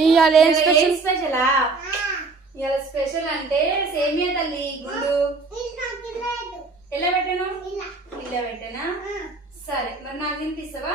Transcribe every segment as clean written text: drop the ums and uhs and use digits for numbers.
ఇవాళ ఏం స్పెషల్? స్పెషలా ఇవాళ స్పెషల్ అంటే సేమియా తల్లి గుండు. ఎలా పెట్టాను? ఇలా పెట్టానా? సరే, మరి నాకు తినిపిస్తావా?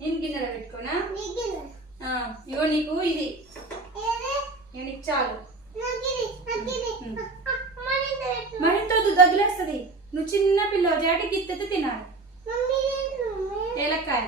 నేను గిన్నెలో పెట్టుకోనా? ఇగో నీకు ఇది నీకు చాలు. మరింత దగ్గులేస్తుంది. నువ్వు చిన్న పిల్లవు, జాటికి ఇత్తతే తినాలి. ఏలక్కాయ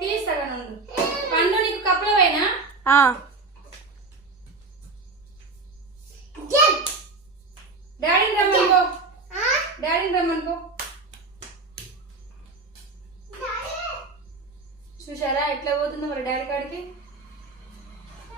తీస్తాగా నుండు. పండు నీకు కప్పులో పోయినా డాడీని రమ్మనుకో. డాడీని రమ్మనుకో. చూసారా ఎట్లా పోతుందో మరి డాడీ కాడికి.